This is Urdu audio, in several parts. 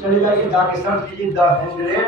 چلے جائیے جا کے سرچ کیجیے دا 100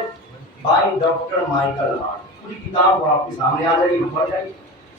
بائی ڈاکٹر مائیکل ہارٹ، پوری کتاب وہ آپ کے سامنے آ جائے گی، پڑھ جائیے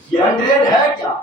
یہ 100 ہے کیا،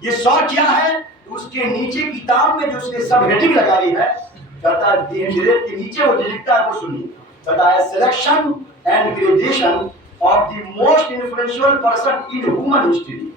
یہ 100 کیا ہے۔ اس کے نیچے کتاب میں جو اس نے سب ہیڈنگ لگائی ہے، کہتا ہے دی 100 کے نیچے وہ جو لکھتا ہے وہ سنیے، کہتا ہے selection and gradation of the most influential person in human history.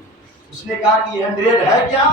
اس نے کہا کہ یہ 100 ہے کیا،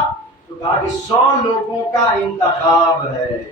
تو کہا کہ 100 لوگوں کا انتخاب ہے،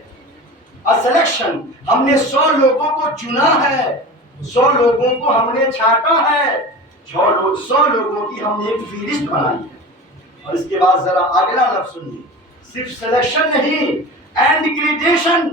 سلیکشن، ہم نے 100 لوگوں کو چنا ہے، 100 لوگوں کو ہم نے چھانٹا ہے، 100 لوگوں کی ہم نے ایک فہرست بنائی ہے۔ اور اس کے بعد ذرا اگلا لفظ سنیے، صرف سلیکشن نہیں اینڈ گریڈیشن،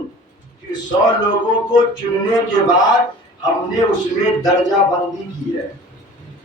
پھر 100 لوگوں کو چننے کے بعد ہم نے اس میں درجہ بندی کی ہے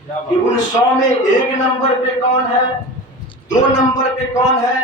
کہ ان 100 میں 1 نمبر پہ کون ہے، 2 نمبر پہ کون ہے،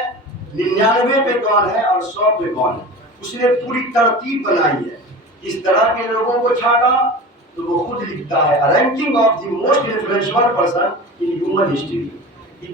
99 پہ کون ہے اور 100 پہ کون ہے۔ اس نے پوری ترتیب بنائی ہے، اس طرح کے لوگوں کو چھانٹا تو وہ خود لکھتا ہے ranking of the most influential person in human history.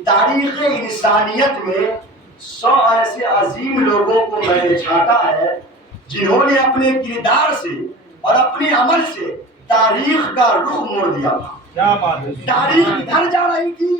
تاریخ انسانیت میں 100 ایسے عظیم لوگوں کو میں نے چھانٹا ہے جنہوں نے اپنے کردار سے اور اپنے عمل سے تاریخ کا رخ موڑ دیا تھا۔ تاریخ ادھر جا رہی تھی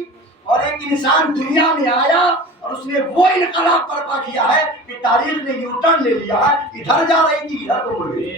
اور ایک انسان دنیا میں آیا اور اس نے وہ انقلاب برپا کیا ہے کہ تاریخ نے یو ٹرن لے لیا ہے، ادھر جا رہی تھی ادھر کو مڑ گئی۔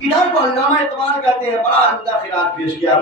ادھر کو علامہ اقبال کہتے ہیں بڑا عمدہ خیرات پیش کیا،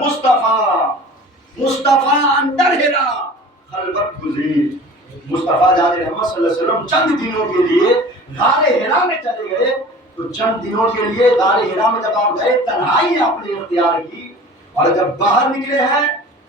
مصطفیٰ اندر ہرا خلوت گزیر۔ مصطفیٰ جان محمد صلی اللہ علیہ وسلم چند دنوں کے لیے غار ہرا میں چلے گئے، تو چند دنوں کے لیے غار ہرا میں جب آپ گئے تنہائی آپ نے اختیار کی، اور جب باہر نکلے ہیں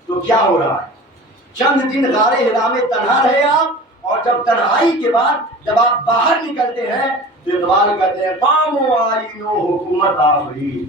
تو کیا ہو رہا ہے، چند دن غار ہرا میں تنہا رہے آپ، اور جب تنہائی کے بعد جب آپ باہر نکلتے ہیں تو اقبال کہتے ہیں قام و آئین و حکومت آفری۔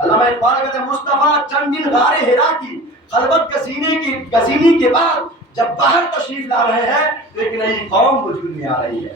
علامہ اقبال کہتے ہیں مصطفیٰ چند دن غار ہرا کی خلوت گزینی کے بعد جب باہر تشریف لا رہے ہیں تو ایک نئی قوم وجود میں آ رہی ہے،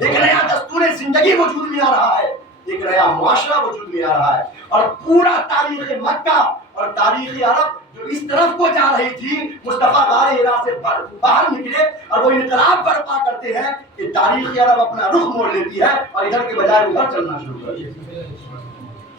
ایک نیا دستور زندگی وجود میں آ رہا ہے، ایک نیا معاشرہ وجود میں آ رہا ہے، اور پورا تاریخ مکہ اور تاریخ عرب جو اس طرف کو جا رہی تھی، مصطفیٰ غار ہرا سے باہر نکلے اور وہ انقلاب برپا کرتے ہیں کہ تاریخ عرب اپنا رخ موڑ لیتی ہے اور ادھر کے بجائے ادھر چلنا شروع کر دیتی ہے۔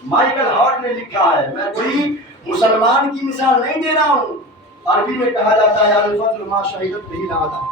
مائیکل ہارٹ نے لکھا ہے، میں کوئی مسلمان کی مثال نہیں دے رہا ہوں، عربی میں کہا جاتا ہے الفضل ما شہدت به الاعداء،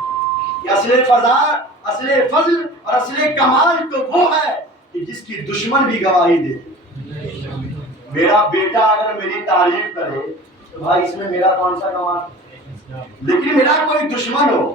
کہ اصل فضل اور اصل کمال تو وہ ہے کہ جس کی دشمن بھی گواہی دے۔ میرا بیٹا اگر میری تعریف کرے تو بھائی اس میں میرا کون سا کمال، لیکن میرا کوئی دشمن ہو،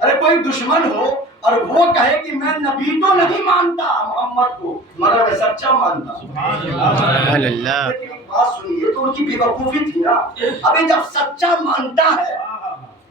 ارے کوئی دشمن ہو اور وہ کہے کہ میں نبی تو نہیں مانتا محمد کو مگر میں سچا مانتا ہوں، لیکن ایک بات سنیے تو ان کی بے وقوفی تھی نا، ابھی جب سچا مانتا ہے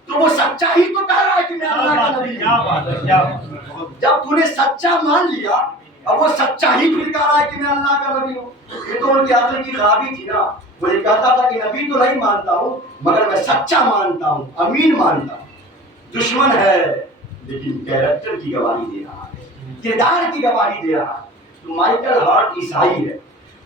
تو وہ سچا ہی تو کہہ رہا ہے کہ میں اللہ کا نبی ہوں۔ جب تو نے سچا مان لیا اب وہ سچا ہی پھر کہہ رہا ہے کہ میں اللہ کا نبی ہوں، یہ تو ان کی عقل کی خرابی تھی نا۔ وہ یہ کہتا تھا کہ نبی تو نہیں مانتا ہوں مگر میں سچا مانتا ہوں، امین مانتا ہوں، دشمن ہے لیکن کیریکٹر کی گواہی دے رہا ہے، کردار کی گواہی دے رہا ہے۔ تو مائیکل ہارٹ عیسائی ہے،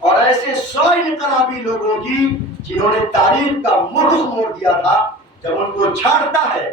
اور ایسے 100 انقلابی لوگوں کی جنہوں نے تاریخ کا رخ موڑ دیا تھا، جب ان کو چھاڑتا ہے،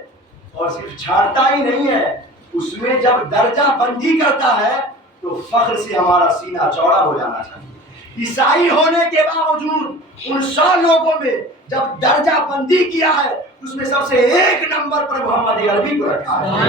اور صرف چھاڑتا ہی نہیں ہے، اس میں جب درجہ بندی کرتا ہے تو فخر سے ہمارا سینہ چوڑا ہو جانا چاہیے۔ عیسائی ہونے کے باوجود ان 100 لوگوں میں جب درجہ بندی کیا ہے اس میں سب سے 1 نمبر پر محمد عربی کو رکھا ہے،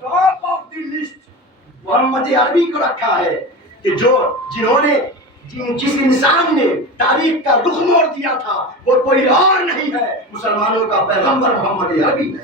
ٹاپ آف دی لسٹ محمد عربی کو رکھا ہے، کہ جنہوں نے جس انسان نے تاریخ کا رخ موڑ دیا تھا وہ کوئی اور نہیں ہے، مسلمانوں کا پیغمبر محمد عربی ہے۔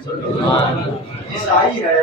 عیسائی ہے،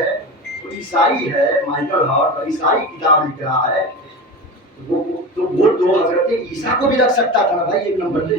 وہ عیسائی ہے مائیکل ہارٹ، اور عیسائی کتاب لکھ رہا ہے، وہ تو حضرت عیسیٰ کو بھی رکھ سکتا تھا بھائی 1 نمبر پہ،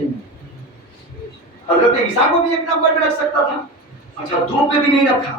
حضرت عیسیٰ کو بھی 1 نمبر پہ رکھ سکتا تھا۔ اچھا 2 پہ بھی نہیں رکھا،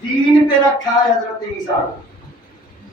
3 پہ رکھا ہے حضرت عیسیٰ کو۔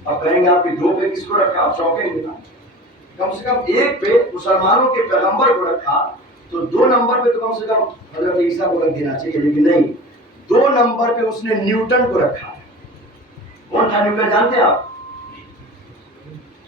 اب کہیں گے آپ کہ 2 پہ کس کو رکھا، آپ چونکیں گے نا، کم سے کم 1 پہ مسلمانوں کے پیغمبر کو رکھا، تو 2 نمبر پہ تو کم سے کم حضرت عیسیٰ کو رکھ دینا چاہیے، لیکن نہیں، 2 نمبر پہ اس نے نیوٹن کو رکھا ہے۔ کون تھا نیوٹن جانتے ہیں آپ؟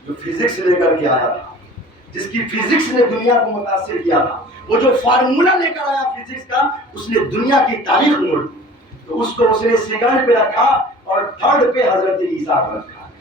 جو فزکس لے کر کے آیا تھا، جس کی فزکس نے دنیا کو متاثر کیا تھا، وہ جو فارمولا لے کر آیا فزکس کا، اس نے دنیا کی تاریخ موڑ دی، تو اس کو اس نے سیکنڈ پہ رکھا اور تھرڈ پہ حضرت عیسیٰ کو رکھا ہے۔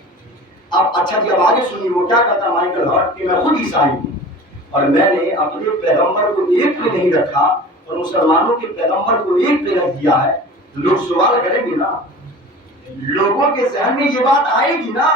اب اچھا جی اب آگے سنیے وہ کیا کہتا ہے مائیکل ہارٹ کہ میں خود عیسائی ہوں اور میں نے اپنے پیغمبر کو ایک پہ نہیں رکھا اور مسلمانوں کے پیغمبر کو ایک پہ رکھ دیا ہے، لوگ سوال کریں گے نا، لوگوں کے ذہن میں یہ بات آئے گی نا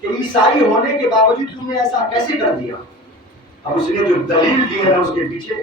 کہ عیسائی ہونے کے باوجود تم نے ایسا کیسے کر دیا؟ اب اس نے جو دلیل دی ہے نا اس کے پیچھے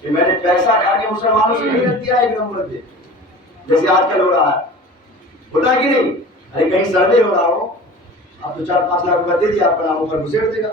کہ میں نے پیسہ کھا کے مسلمانوں سے نہیں رکھ دیا ایک نمبر پہ، جیسے آج کل ہو رہا ہے، ہوتا ہے کہ نہیں؟ ارے کہیں سروے ہو رہا ہو، اب تو 4-5 لاکھ روپیہ دے دیا آپ کا نام اوپر گزر دے گا،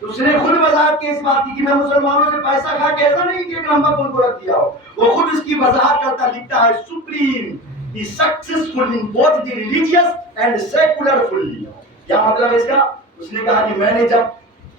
تو اس نے خود وضاحت کی اس بات کی کہ میں مسلمانوں سے پیسہ کھا کے ایسا نہیں کہ ایک نمبر پر ان کو رکھ دیا ہو، وہ خود اس کی وضاحت کرتا لکھتا ہے supreme the successful in both the religious and secular fully. کیا مطلب ہے اس کا؟ اس نے کہا کہ میں نے جب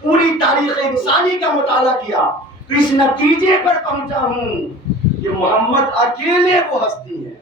پوری تاریخ انسانی کا مطالعہ کیا تو اس نتیجے پر پہنچا ہوں کہ محمد اکیلے وہ ہستی ہیں۔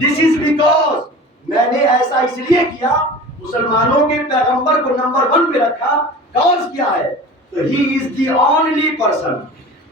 دس از بیکاز میں نے ایسا اس لیے کیا، مسلمانوں کے پیغمبر کو نمبر 1 پہ رکھا، کاز کیا ہے تو ہی از دی اونلی پرسن۔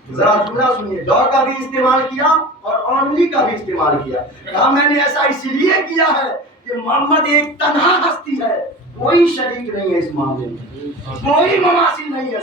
ذرا جملہ سنیے، ڈا کا بھی استعمال کیا اور اونلی کا بھی استعمال کیا، کہا میں نے ایسا اس لیے کیا ہے کہ محمد ایک تنہا ہستی ہے، کوئی شریک نہیں ہے اس معاملے میں، کوئی مماثل نہیں ہے۔